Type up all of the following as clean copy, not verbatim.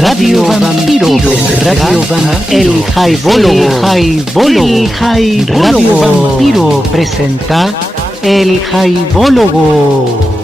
Radio Vampiro, el Jaibólogo, Radio Vampiro presenta el Jaibólogo.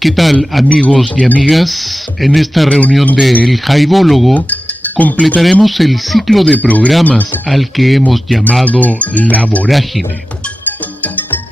¿Qué tal, amigos y amigas? En esta reunión de El Jaibólogo completaremos el ciclo de programas al que hemos llamado La Vorágine.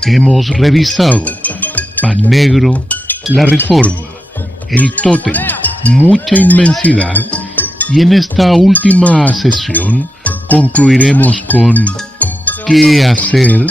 Hemos revisado Pan Negro, La Reforma, El Tótem, Mucha Inmensidad, y en esta última sesión concluiremos con ¿Qué hacer?,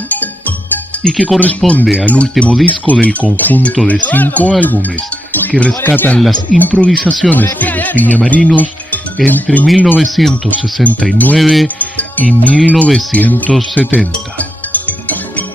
y que corresponde al último disco del conjunto de 5 álbumes que rescatan las improvisaciones de los Viñamarinos entre 1969 y 1970.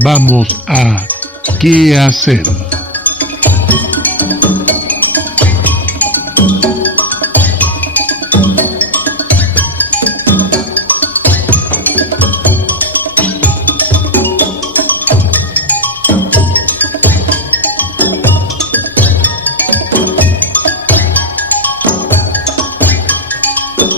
Vamos a ¿Qué hacer?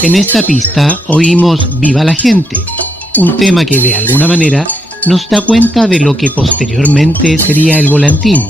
En esta pista oímos Viva la Gente, un tema que de alguna manera nos da cuenta de lo que posteriormente sería el volantín,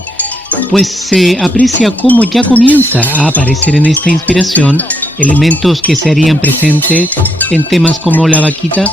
pues se aprecia cómo ya comienza a aparecer en esta inspiración elementos que se harían presentes en temas como La Vaquita,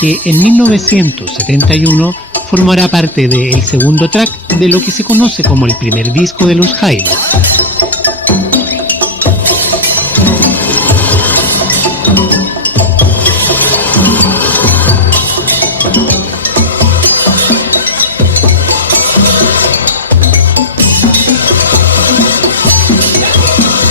que en 1971 formará parte del segundo track de lo que se conoce como el primer disco de los Jaivas.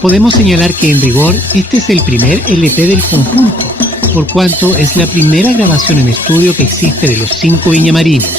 Podemos señalar que en rigor este es el primer LP del conjunto, por cuanto es la primera grabación en estudio que existe de los 5 Viñamarinos.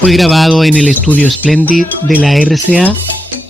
Fue grabado en el estudio Splendid de la RCA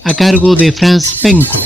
a cargo de Franz Penko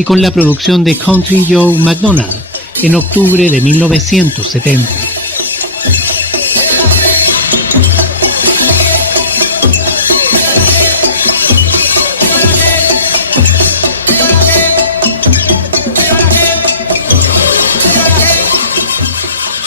y con la producción de Country Joe McDonald en octubre de 1970.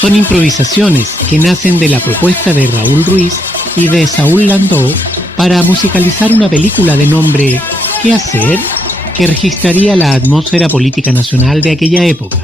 Son improvisaciones que nacen de la propuesta de Raúl Ruiz y de Saúl Landó para musicalizar una película de nombre ¿Qué hacer?, que registraría la atmósfera política nacional de aquella época.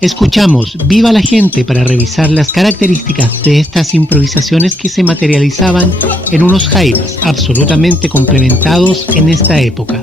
Escuchamos Viva la Gente para revisar las características de estas improvisaciones que se materializaban en unos jaivas absolutamente complementados en esta época.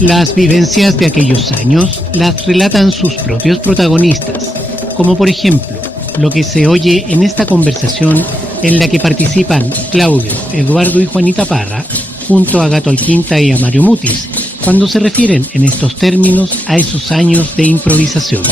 Las vivencias de aquellos años las relatan sus propios protagonistas, como por ejemplo lo que se oye en esta conversación en la que participan Claudio, Eduardo y Juanita Parra, junto a Gato Alquinta y a Mario Mutis, cuando se refieren en estos términos a esos años de improvisación.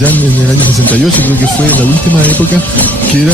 Ya en el año 68 creo que fue la última época que era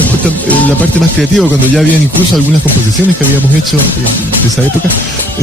la parte más creativa, cuando ya habían incluso algunas composiciones que habíamos hecho de esa época.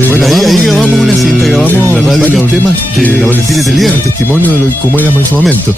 Bueno, ahí grabamos una cinta, grabamos varios temas que la Valentina tenía el testimonio de cómo éramos en ese momento.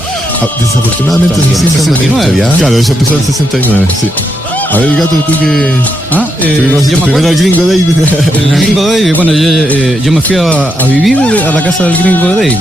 Desafortunadamente esa cinta es una historia. Claro, eso empezó en el 69, sí. A ver, Gato, tú que... yo me primero al Gringo David. El Gringo David, bueno, yo me fui a vivir a la casa del Gringo David.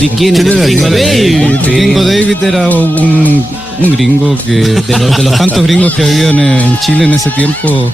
¿Y quién era el Gringo David? Gringo David era un gringo que de los tantos gringos que habían en Chile en ese tiempo.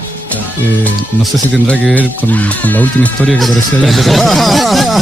No sé si tendrá que ver con la última historia que aparecía allá,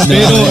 pero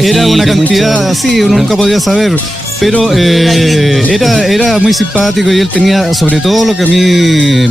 era una cantidad, sí, uno nunca podía saber, pero era muy simpático y él tenía, sobre todo lo que a mí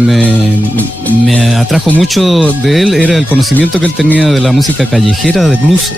me atrajo mucho de él, era el conocimiento que él tenía de la música callejera, de blues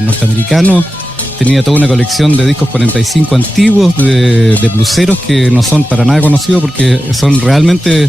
norteamericano. Tenía toda una colección de discos 45 antiguos de blueseros que no son para nada conocidos porque son realmente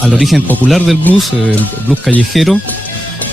al origen popular del blues, el blues callejero,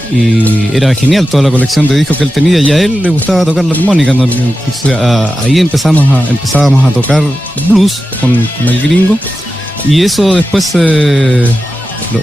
y era genial toda la colección de discos que él tenía, y a él le gustaba tocar la armónica, entonces ahí empezábamos a tocar blues con el Gringo, y eso después lo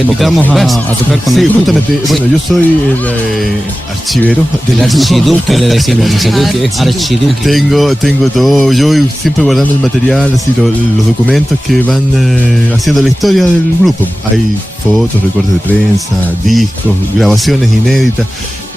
invitamos a tocar con el grupo. Justamente, bueno, yo soy el archivero del archiduque, le decimos, no sé qué es archiduque. Tengo todo, yo voy siempre guardando el material, así los documentos que van haciendo la historia del grupo. Hay fotos, recortes de prensa, discos, grabaciones inéditas,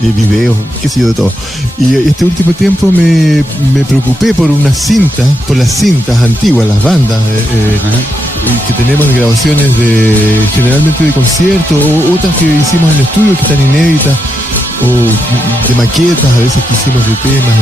videos, qué sé yo, de todo. Y este último tiempo me preocupé por las cintas antiguas, las bandas que tenemos de grabaciones generalmente de conciertos, o otras que hicimos en el estudio que están inéditas, o de maquetas a veces que hicimos de temas,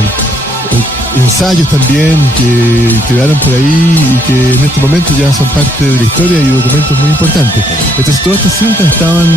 o ensayos también que quedaron por ahí y que en este momento ya son parte de la historia y documentos muy importantes. Entonces todas estas cintas estaban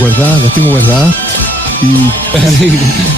guardadas, las tengo guardadas,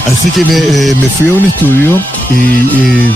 Así que me fui a un estudio y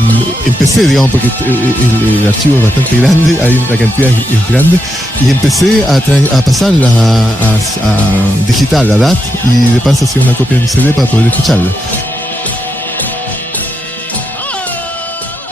empecé, digamos, porque el archivo es bastante grande, hay una cantidad es grande, y empecé a pasarla a digital, a DAT, y de paso hacía una copia en CD para poder escucharla.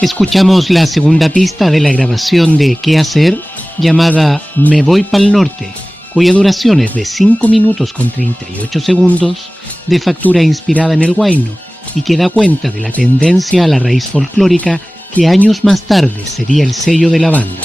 Escuchamos la segunda pista de la grabación de ¿Qué hacer?, llamada Me voy pa'l norte, cuya duración es de 5 minutos con 38 segundos, de factura inspirada en el huayno, y que da cuenta de la tendencia a la raíz folclórica que años más tarde sería el sello de la banda.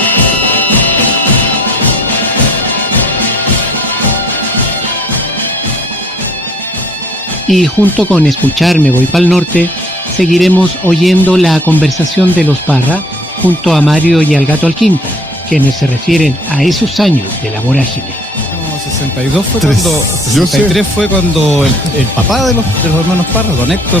Y junto con escuchar Me voy pa'l norte, seguiremos oyendo la conversación de los Parra junto a Mario y al Gato Alquinta, quienes se refieren a esos años de la vorágine. No, 62 fue cuando, 63 fue cuando el papá de los hermanos Parra, don Héctor,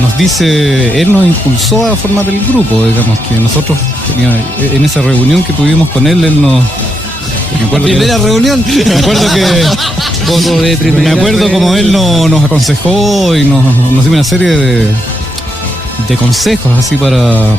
nos dice, él nos impulsó a formar el grupo, digamos, que nosotros teníamos, en esa reunión que tuvimos con él nos... Primera reunión. Me acuerdo me acuerdo como él nos aconsejó y nos dio una serie de consejos así para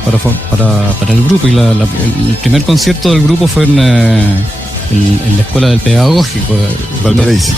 el grupo, y el primer concierto del grupo fue en la escuela del pedagógico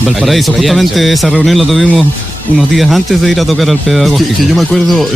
Valparaíso. Justamente esa reunión la tuvimos unos días antes de ir a tocar al pedagógico. Que yo me acuerdo,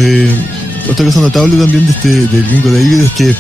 otra cosa notable también del Gringo David es que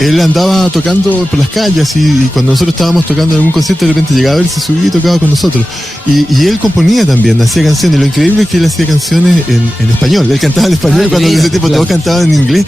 él andaba tocando por las calles y cuando nosotros estábamos tocando en algún concierto, de repente llegaba él, se subía y tocaba con nosotros. Y él componía también, hacía canciones. Lo increíble es que él hacía canciones en español. Él cantaba en español cuando en ese tiempo todos cantaban en inglés.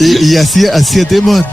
y hacía temas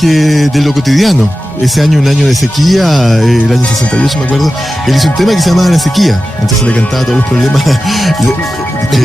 de lo cotidiano. Ese año, un año de sequía, el año 68 me acuerdo, él hizo un tema que se llamaba La Sequía. Entonces le cantaba todos los problemas.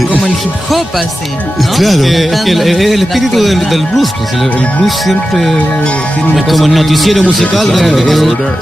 Como el hip hop así, ¿no? Claro. Es el espíritu del blues, pues el blues siempre tiene una como el noticiero musical. Ahora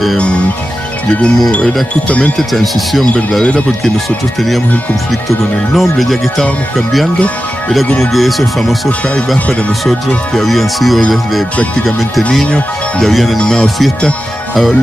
era justamente transición verdadera, porque nosotros teníamos el conflicto con el nombre, ya que estábamos cambiando. Era como que esos famosos high bass para nosotros, que habían sido desde prácticamente niños y habían animado fiestas,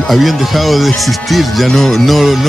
habían dejado de existir. Ya no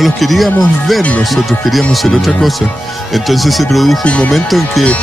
los queríamos ver, nosotros queríamos hacer otra cosa. Entonces se produjo un momento en que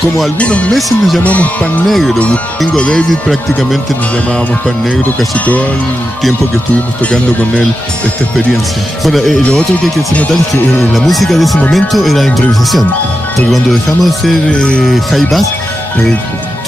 como algunos meses nos llamamos Pan Negro. Gringo David prácticamente nos llamábamos Pan Negro casi todo el tiempo que estuvimos tocando con él esta experiencia. Bueno, lo otro que hay que notar es que la música de ese momento era improvisación, porque cuando dejamos de ser high bass,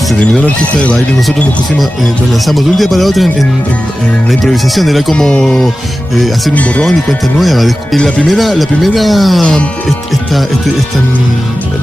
se terminó la orquesta de baile, nosotros nos lanzamos de un día para otro en la improvisación. Era como hacer un borrón y cuenta nueva. Y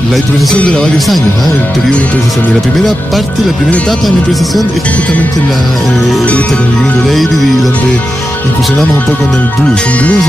la improvisación dura varios años, el periodo de improvisación. Y la primera etapa de la improvisación es justamente esta con el Gringo David, y donde incursionamos un poco en el blues. Un blues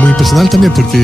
muy personal también, porque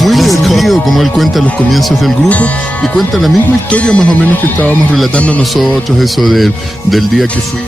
muy divertido, como él cuenta los comienzos del grupo, y cuenta la misma historia más o menos que estábamos relatando nosotros, eso del día que fui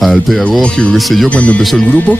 al pedagógico, qué sé yo, cuando empezó el grupo.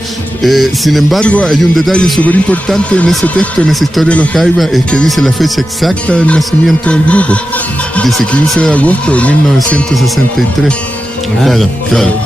Sin embargo, hay un detalle súper importante en ese texto, en esa historia de los Jaivas, es que dice la fecha exacta del nacimiento del grupo. Dice 15 de agosto de 1963. Claro, claro.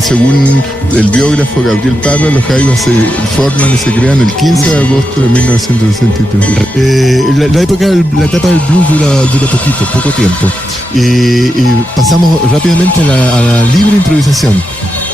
Según el biógrafo Gabriel Parra, los jaivas se forman y se crean el 15 de agosto de 1963. La etapa del blues dura poco tiempo. Y pasamos rápidamente a la libre improvisación.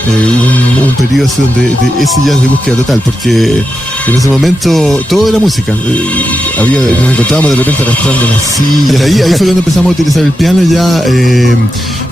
Un periodo así donde ese ya es de búsqueda total, porque en ese momento todo era música. Nos encontrábamos de repente arrastrando las sillas. Ahí fue cuando empezamos a utilizar el piano ya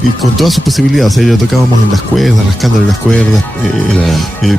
y con todas sus posibilidades. Ahí lo tocábamos en las cuerdas, rascándole las cuerdas,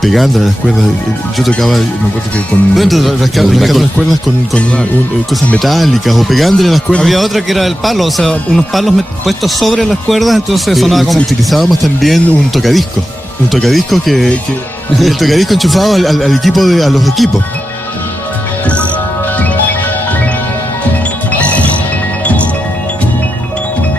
pegándole las cuerdas. Yo tocaba, me acuerdo que rascando las cuerdas con cosas metálicas o pegándole las cuerdas. Había otra que era el palo, o sea, unos palos puestos sobre las cuerdas, entonces sonaba como... Utilizábamos también un tocadisco. Un tocadisco que el tocadisco enchufado al equipo a los equipos.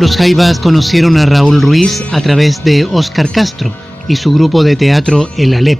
Los Jaivas conocieron a Raúl Ruiz a través de Óscar Castro y su grupo de teatro El Alep,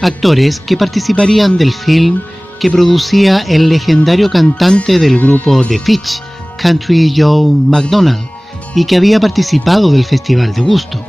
actores que participarían del film que producía el legendario cantante del grupo The Fitch, Country Joe McDonald, y que había participado del Festival de Woodstock.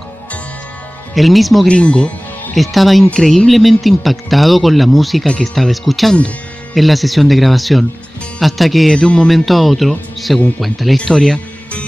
El mismo gringo estaba increíblemente impactado con la música que estaba escuchando en la sesión de grabación, hasta que de un momento a otro, según cuenta la historia,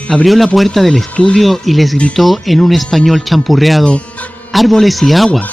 abrió la puerta del estudio y les gritó en un español champurreado: ¡Árboles y agua!,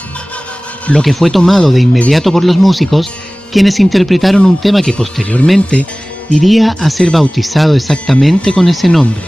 lo que fue tomado de inmediato por los músicos, quienes interpretaron un tema que posteriormente iría a ser bautizado exactamente con ese nombre.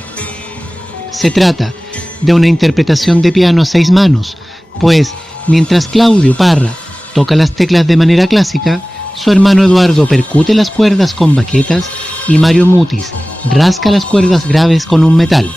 Se trata de una interpretación de piano a 6 manos, pues mientras Claudio Parra toca las teclas de manera clásica, su hermano Eduardo percute las cuerdas con baquetas y Mario Mutis rasca las cuerdas graves con un metal.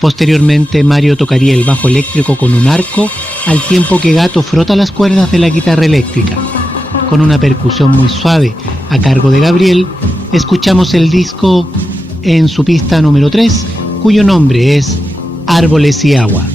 Posteriormente, Mario tocaría el bajo eléctrico con un arco, al tiempo que Gato frota las cuerdas de la guitarra eléctrica. Con una percusión muy suave a cargo de Gabriel, escuchamos el disco en su pista número 3, cuyo nombre es Árboles y Agua.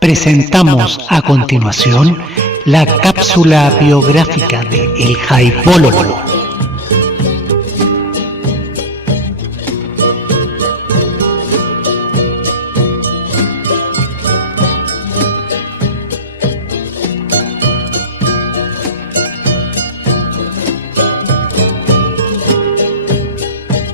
Presentamos a continuación la cápsula biográfica de El Jaivólogo.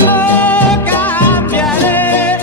No cambiaré,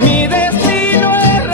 mi destino es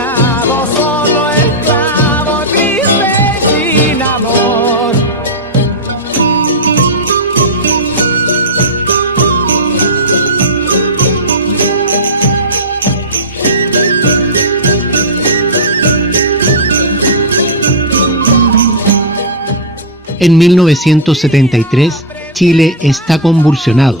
En 1973, Chile está convulsionado.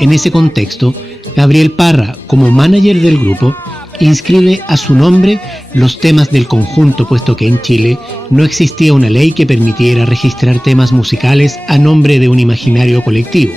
En ese contexto, Gabriel Parra, como manager del grupo, inscribe a su nombre los temas del conjunto, puesto que en Chile no existía una ley que permitiera registrar temas musicales a nombre de un imaginario colectivo.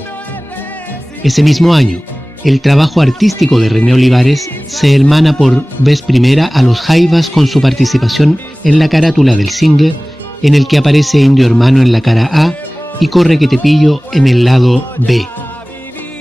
Ese mismo año, el trabajo artístico de René Olivares se hermana por vez primera a los Jaivas con su participación en la carátula del single, en el que aparece Indio Hermano en la cara A y Corre que te pillo en el lado B.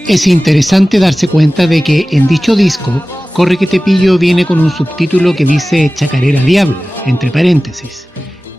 Es interesante darse cuenta de que en dicho disco, Corre que te pillo viene con un subtítulo que dice Chacarera Diabla, entre paréntesis.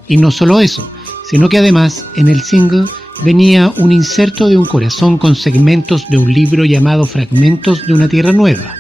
Y no solo eso, sino que además en el single venía un inserto de un corazón con segmentos de un libro llamado Fragmentos de una Tierra Nueva.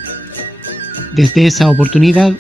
Desde esa oportunidad,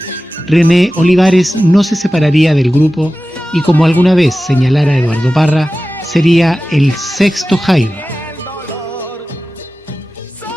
René Olivares no se separaría del grupo y, como alguna vez señalara Eduardo Parra, sería el sexto Jaiva.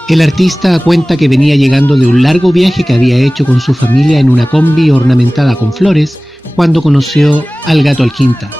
El artista cuenta que venía llegando de un largo viaje que había hecho con su familia en una combi ornamentada con flores cuando conoció al Gato Alquinta.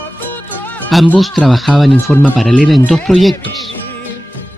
Ambos trabajaban en forma paralela en dos proyectos.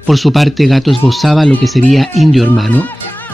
Por su parte, Gato esbozaba lo que sería Indio Hermano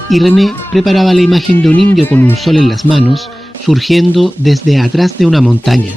y René preparaba la imagen de un indio con un sol en las manos surgiendo desde atrás de una montaña.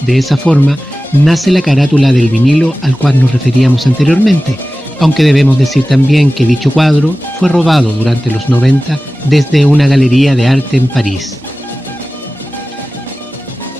De esa forma nace la carátula del vinilo al cual nos referíamos anteriormente, aunque debemos decir también que dicho cuadro fue robado durante los 90 desde una galería de arte en París.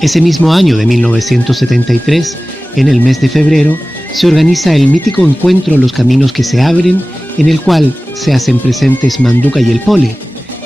Ese mismo año de 1973, en el mes de febrero, se organiza el mítico encuentro Los Caminos que se abren, en el cual se hacen presentes Manduca y el Pole,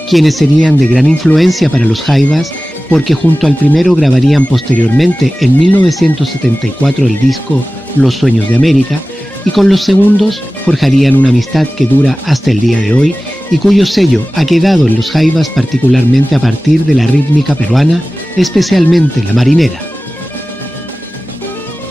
quienes serían de gran influencia para los Jaivas, porque junto al primero grabarían posteriormente en 1974 el disco Los Sueños de América, y con los segundos forjarían una amistad que dura hasta el día de hoy y cuyo sello ha quedado en los Jaivas particularmente a partir de la rítmica peruana, especialmente la marinera.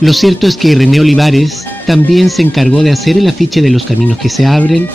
Lo cierto es que René Olivares también se encargó de hacer el afiche de Los Caminos que se abren,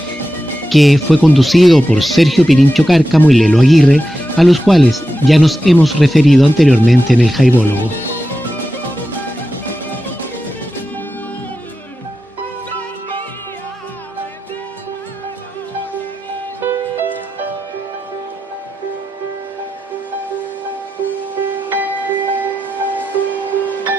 que fue conducido por Sergio Pirincho Cárcamo y Lelo Aguirre, a los cuales ya nos hemos referido anteriormente en el Jaivólogo.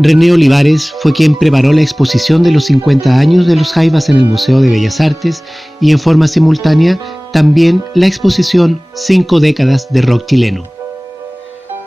René Olivares fue quien preparó la exposición de los 50 años de los Jaivas en el Museo de Bellas Artes y en forma simultánea también la exposición 5 décadas de rock chileno.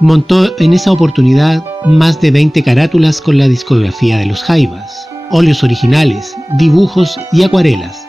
Montó en esa oportunidad más de 20 carátulas con la discografía de los Jaivas, óleos originales, dibujos y acuarelas.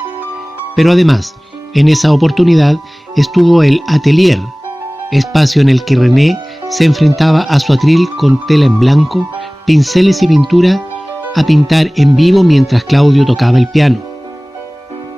Pero además, en esa oportunidad estuvo el Atelier, espacio en el que René se enfrentaba a su atril con tela en blanco, pinceles y pintura a pintar en vivo mientras Claudio tocaba el piano.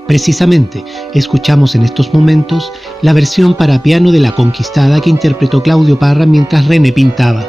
Precisamente, escuchamos en estos momentos la versión para piano de La Conquistada que interpretó Claudio Parra mientras René pintaba.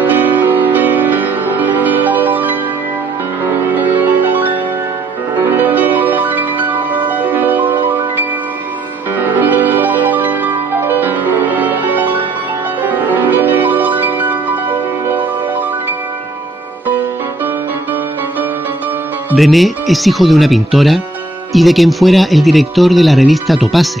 René es hijo de una pintora y de quien fuera el director de la revista Topace,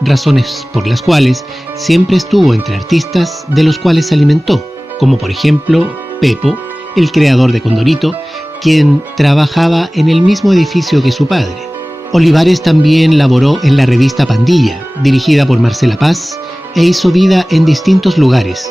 razones por las cuales siempre estuvo entre artistas de los cuales se alimentó, como por ejemplo Pepo, el creador de Condorito, quien trabajaba en el mismo edificio que su padre. Olivares también laboró en la revista Pandilla, dirigida por Marcela Paz, e hizo vida en distintos lugares.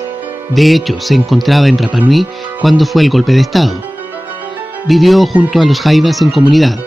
De hecho, se encontraba en Rapa Nui cuando fue el golpe de Estado. Vivió junto a los Jaivas en comunidad,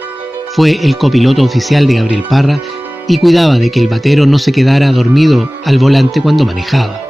fue el copiloto oficial de Gabriel Parra y cuidaba de que el batero no se quedara dormido al volante cuando manejaba.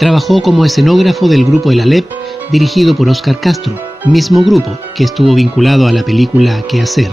Trabajó como escenógrafo del grupo El Alep, dirigido por Óscar Castro, mismo grupo que estuvo vinculado a la película ¿Qué hacer?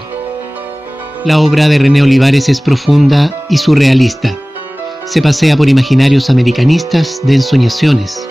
La obra de René Olivares es profunda y surrealista. Se pasea por imaginarios americanistas de ensoñaciones.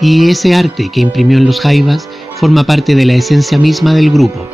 Y ese arte que imprimió en los Jaivas forma parte de la esencia misma del grupo.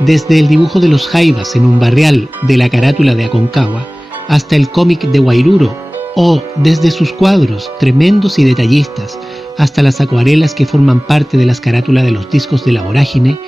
Desde el dibujo de los Jaivas en un barrial de la carátula de Aconcagua hasta el cómic de Guairuro, o desde sus cuadros tremendos y detallistas hasta las acuarelas que forman parte de las carátulas de los discos de La Vorágine,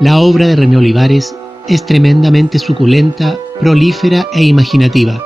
la obra de René Olivares es tremendamente suculenta, prolífera e imaginativa.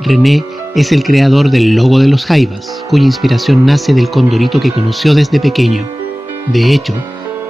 René es el creador del logo de los Jaivas, cuya inspiración nace del condorito que conoció desde pequeño. De hecho,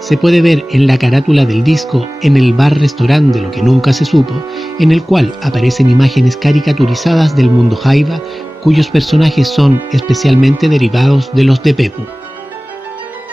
se puede ver en la carátula del disco en el bar-restaurante de Lo que nunca se supo, en el cual aparecen imágenes caricaturizadas del mundo Jaiva, cuyos personajes son especialmente derivados de los de Pepo.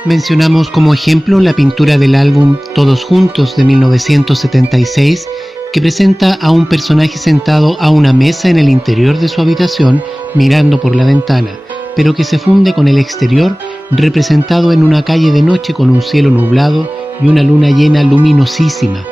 Mencionamos como ejemplo la pintura del álbum Todos Juntos de 1976, que presenta a un personaje sentado a una mesa en el interior de su habitación mirando por la ventana, pero que se funde con el exterior representado en una calle de noche con un cielo nublado y una luna llena luminosísima.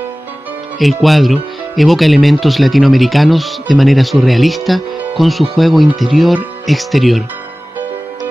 El cuadro evoca elementos latinoamericanos de manera surrealista con su juego interior-exterior.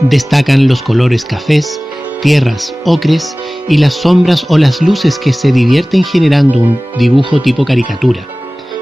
Destacan los colores cafés, tierras, ocres y las sombras o las luces que se divierten generando un dibujo tipo caricatura.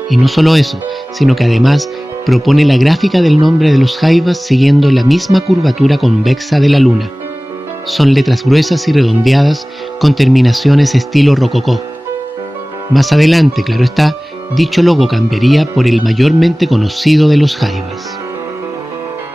Y no solo eso, sino que además propone la gráfica del nombre de los Jaivas siguiendo la misma curvatura convexa de la luna. Son letras gruesas y redondeadas con terminaciones estilo rococó. Más adelante, claro está, dicho logo cambiaría por el mayormente conocido de los Jaivas.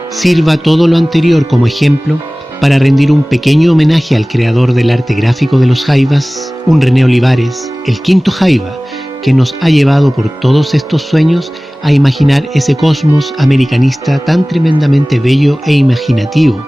Sirva todo lo anterior como ejemplo para rendir un pequeño homenaje al creador del arte gráfico de los Jaivas, un René Olivares, el quinto Jaiva, que nos ha llevado por todos estos sueños a imaginar ese cosmos americanista tan tremendamente bello e imaginativo.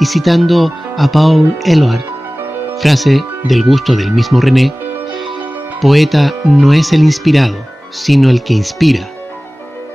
Y citando a Paul Eluard, frase del gusto del mismo René, poeta no es el inspirado, sino el que inspira.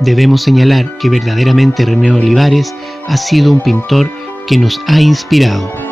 Debemos señalar que verdaderamente René Olivares ha sido un pintor que nos ha inspirado.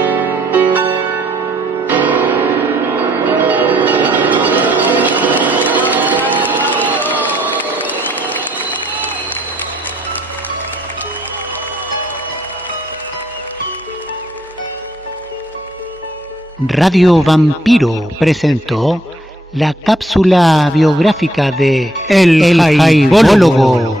Radio Vampiro presentó la cápsula biográfica de El Jaivólogo.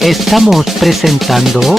Estamos presentando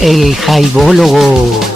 El Jaivólogo.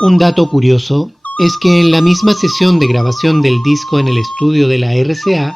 Un dato curioso es que en la misma sesión de grabación del disco en el estudio de la RCA,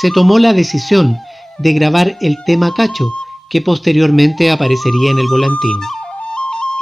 se tomó la decisión de grabar el tema Cacho, que posteriormente aparecería en el volantín.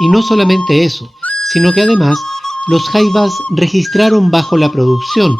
Y no solamente eso, sino que además los Jaivas registraron bajo la producción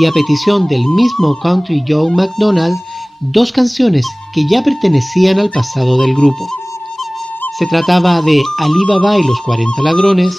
y a petición del mismo Country Joe McDonald 2 canciones que ya pertenecían al pasado del grupo. Se trataba de Ali Baba y los 40 ladrones,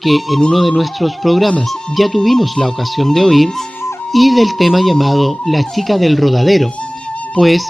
que en uno de nuestros programas ya tuvimos la ocasión de oír, y del tema llamado La chica del rodadero, pues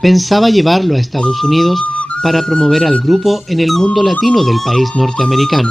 pensaba llevarlo a Estados Unidos para promover al grupo en el mundo latino del país norteamericano.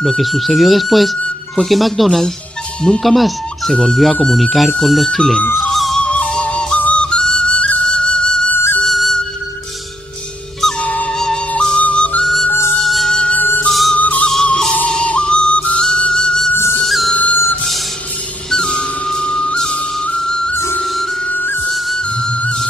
Lo que sucedió después fue que McDonald's nunca más se volvió a comunicar con los chilenos.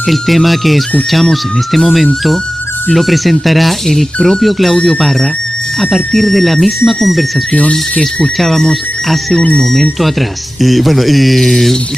El tema que escuchamos en este momento lo presentará el propio Claudio Parra a partir de la misma conversación que escuchábamos hace un momento atrás. Y bueno,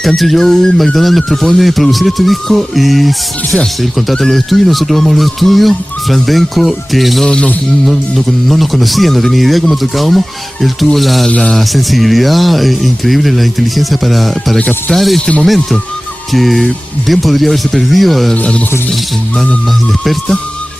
Country Joe McDonald nos propone producir este disco y se hace. Él contrata los estudios, nosotros vamos a los estudios. Franz Benko, que no nos conocía, no tenía idea cómo tocábamos, él tuvo la sensibilidad increíble, la inteligencia para captar este momento, que bien podría haberse perdido, a lo mejor en manos más inexpertas,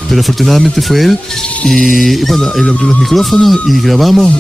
pero afortunadamente fue él. Y bueno, él abrió los micrófonos y grabamos,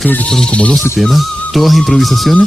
creo que fueron como 12 temas, todas improvisaciones.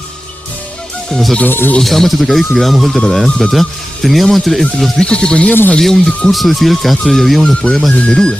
Nosotros usábamos este tocadisco que dábamos vuelta para adelante, para atrás. Teníamos entre los discos que poníamos había un discurso de Fidel Castro y había unos poemas de Neruda.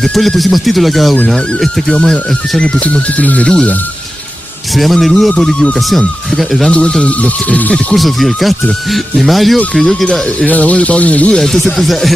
Después le pusimos título a cada una. Este que vamos a escuchar le pusimos el título Neruda. Se llama Neruda por equivocación, dando vuelta el discurso de Fidel Castro. Y Mario creyó que era la voz de Pablo Neruda, entonces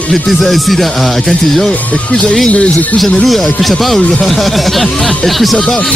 le empieza a decir a Country Joe, escucha Gringo, y dice, escucha Neruda, escucha Pablo, escucha Pablo.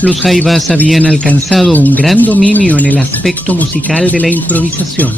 Los Jaivas habían alcanzado un gran dominio en el aspecto musical de la improvisación,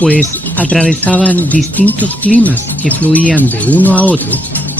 pues atravesaban distintos climas que fluían de uno a otro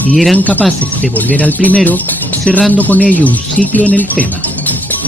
y eran capaces de volver al primero, cerrando con ello un ciclo en el tema,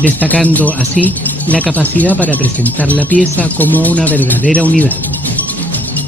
destacando así la capacidad para presentar la pieza como una verdadera unidad.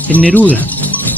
En Neruda,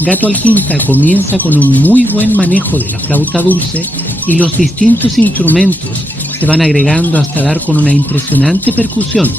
Gato Alquinta comienza con un muy buen manejo de la flauta dulce y los distintos instrumentos se van agregando hasta dar con una impresionante percusión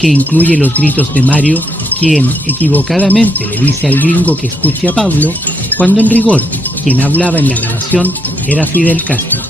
que incluye los gritos de Mario, quien equivocadamente le dice al gringo que escuche a Pablo, cuando en rigor quien hablaba en la grabación era Fidel Castro.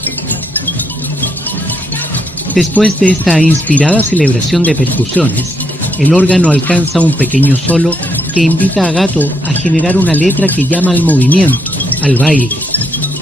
Después de esta inspirada celebración de percusiones, el órgano alcanza un pequeño solo que invita a Gato a generar una letra que llama al movimiento, al baile.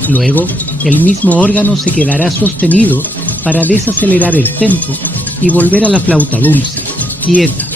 Luego, el mismo órgano se quedará sostenido para desacelerar el tempo y volver a la flauta dulce, quieta,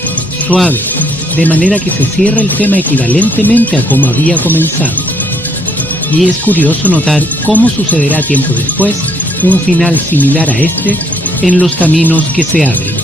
suave, de manera que se cierra el tema equivalentemente a como había comenzado. Y es curioso notar cómo sucederá tiempo después un final similar a este en Los caminos que se abren.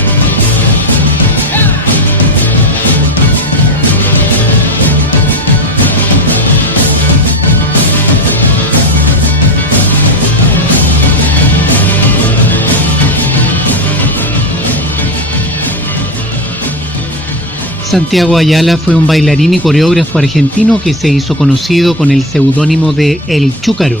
Santiago Ayala fue un bailarín y coreógrafo argentino que se hizo conocido con el seudónimo de El Chúcaro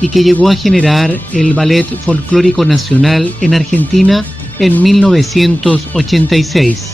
y que llegó a generar el Ballet Folclórico Nacional en Argentina en 1986.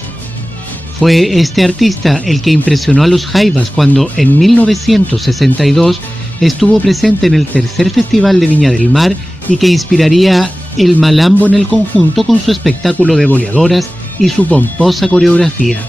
Fue este artista el que impresionó a los Jaivas cuando en 1962 estuvo presente en el tercer Festival de Viña del Mar y que inspiraría el malambo en el conjunto con su espectáculo de boleadoras y su pomposa coreografía.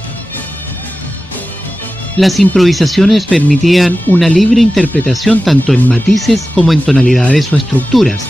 Las improvisaciones permitían una libre interpretación tanto en matices como en tonalidades o estructuras.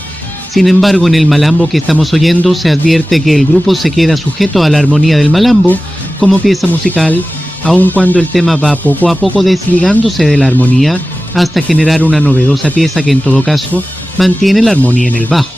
Sin embargo, en el malambo que estamos oyendo se advierte que el grupo se queda sujeto a la armonía del malambo como pieza musical, aun cuando el tema va poco a poco desligándose de la armonía hasta generar una novedosa pieza que en todo caso mantiene la armonía en el bajo.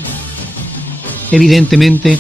Evidentemente,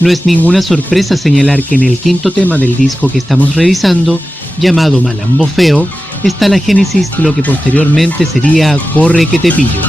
no es ninguna sorpresa señalar que en el quinto tema del disco que estamos revisando, llamado Malambo Feo, está la génesis de lo que posteriormente sería Corre que te pillo.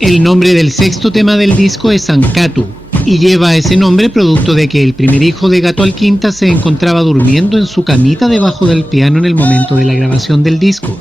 El nombre del sexto tema del disco es Ancatu, y lleva ese nombre producto de que el primer hijo de Gato Alquinta se encontraba durmiendo en su camita debajo del piano en el momento de la grabación del disco.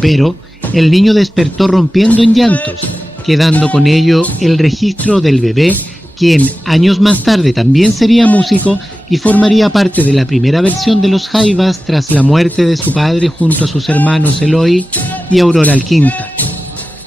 Pero el niño despertó rompiendo en llantos, quedando con ello el registro del bebé, quien años más tarde también sería músico y formaría parte de la primera versión de los Jaivas tras la muerte de su padre junto a sus hermanos Eloy y Aurora Alquinta.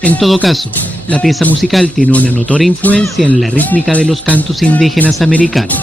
En todo caso, la pieza musical tiene una notoria influencia en la rítmica de los cantos indígenas americanos.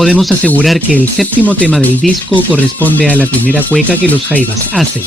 Podemos asegurar que el séptimo tema del disco corresponde a la primera cueca que los Jaivas hacen.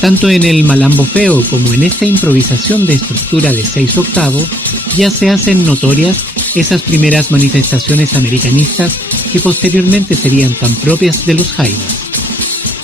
Tanto en el Malambo Feo como en esta improvisación de estructura de 6/8 ya se hacen notorias esas primeras manifestaciones americanistas que posteriormente serían tan propias de los Jaivas.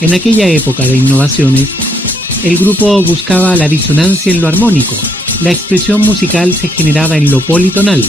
En aquella época de innovaciones, el grupo buscaba la disonancia en lo armónico, la expresión musical se generaba en lo politonal.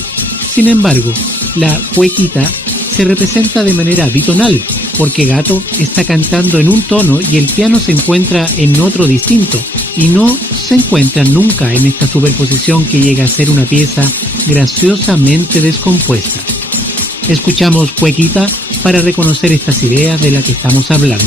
Sin embargo, la cuequita se representa de manera bitonal, porque Gato está cantando en un tono y el piano se encuentra en otro distinto, y no se encuentran nunca en esta superposición que llega a ser una pieza graciosamente descompuesta. Escuchamos Cuequita para reconocer estas ideas de las que estamos hablando.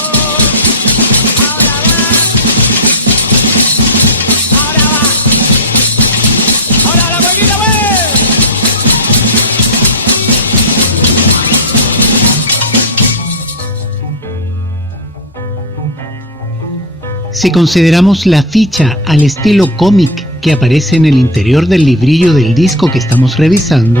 Si consideramos la ficha al estilo cómic que aparece en el interior del librillo del disco que estamos revisando,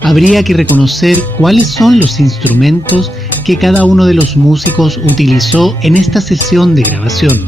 habría que reconocer cuáles son los instrumentos que cada uno de los músicos utilizó en esta sesión de grabación.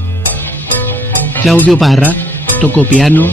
Claudio Parra tocó piano,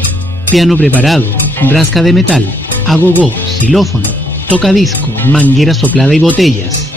piano preparado, rasca de metal, agogó, xilófono, tocadisco, manguera soplada y botellas.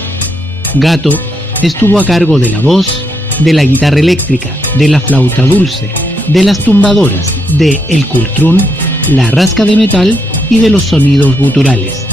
Gato estuvo a cargo de la voz, de la guitarra eléctrica, de la flauta dulce, de las tumbadoras, de el cultrún, la rasca de metal y de los sonidos guturales.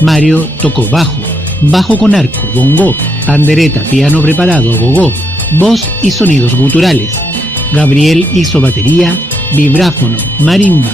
Mario tocó bajo, bajo con arco, bongó, pandereta, piano preparado, agogó, voz y sonidos guturales. Gabriel hizo batería, vibráfono, marimba,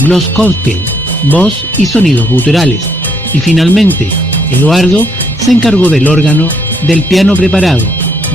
glockenspiel, voz y sonidos guturales. Y finalmente, Eduardo se encargó del órgano, del piano preparado,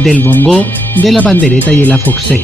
del bongó, de la pandereta y el afoxé.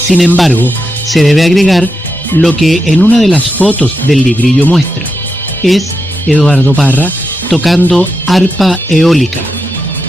Sin embargo, se debe agregar lo que en una de las fotos del librillo muestra. Es Eduardo Parra tocando arpa eólica,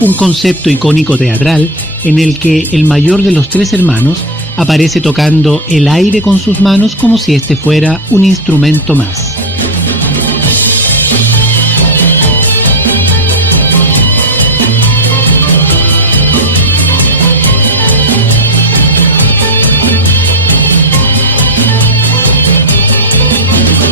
un concepto icónico teatral en el que el mayor de los tres hermanos aparece tocando el aire con sus manos como si este fuera un instrumento más.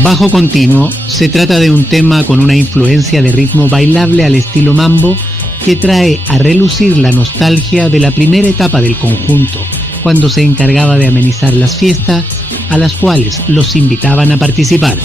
Bajo continuo se trata de un tema con una influencia de ritmo bailable al estilo mambo que trae a relucir la nostalgia de la primera etapa del conjunto, cuando se encargaba de amenizar las fiestas a las cuales los invitaban a participar.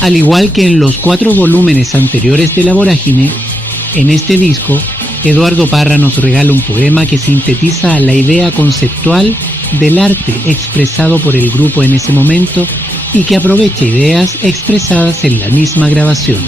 Al igual que en los 4 volúmenes anteriores de La Vorágine, en este disco, Eduardo Parra nos regala un poema que sintetiza la idea conceptual del arte expresado por el grupo en ese momento y que aprovecha ideas expresadas en la misma grabación.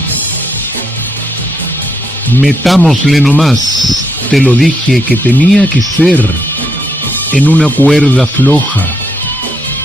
Metámosle nomás, te lo dije que tenía que ser, en una cuerda floja.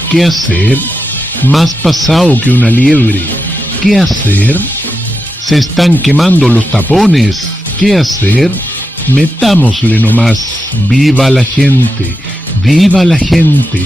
¿Qué hacer? Más pasado que una liebre. ¿Qué hacer? Se están quemando los tapones. ¿Qué hacer? Metámosle nomás. Viva la gente, viva la gente,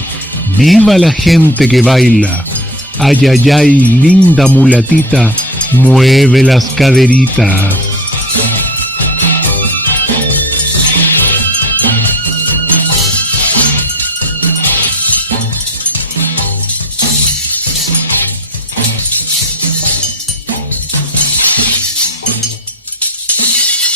viva la gente que baila. Ay, ay, ay, linda mulatita, mueve las caderitas.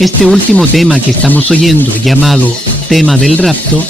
Este último tema que estamos oyendo, llamado Tema del Rapto,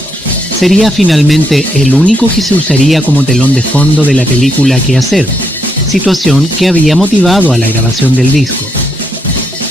sería finalmente el único que se usaría como telón de fondo de la película Qué hacer, situación que había motivado a la grabación del disco.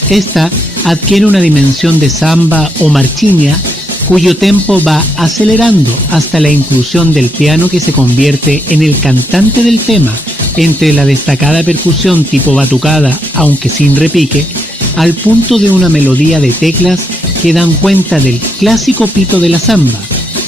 Esta adquiere una dimensión de samba o marchiña cuyo tempo va acelerando hasta la inclusión del piano, que se convierte en el cantante del tema entre la destacada percusión tipo batucada, aunque sin repique, al punto de una melodía de teclas que dan cuenta del clásico pito de la samba,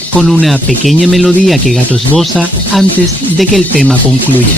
con una pequeña melodía que Gato esboza antes de que el tema concluya.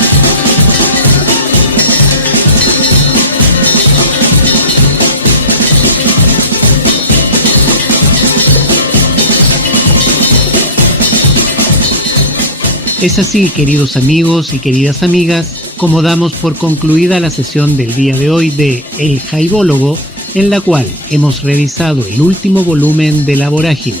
Es así, queridos amigos y queridas amigas, como damos por concluida la sesión del día de hoy de El Jaibólogo, en la cual hemos revisado el último volumen de La Vorágine.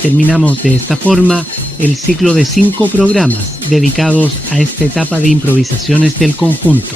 Terminamos de esta forma el ciclo de 5 programas dedicados a esta etapa de improvisaciones del conjunto.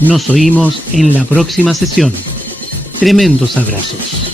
Nos oímos en la próxima sesión. Tremendos abrazos.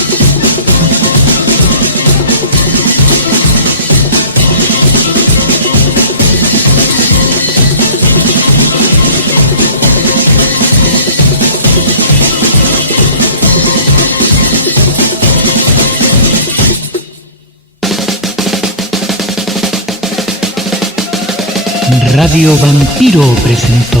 Radio Vampiro presentó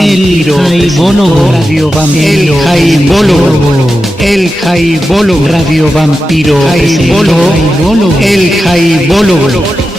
El Jaibólogo. El Jaibólogo. Radio Vampiro presentó El Jaibólogo.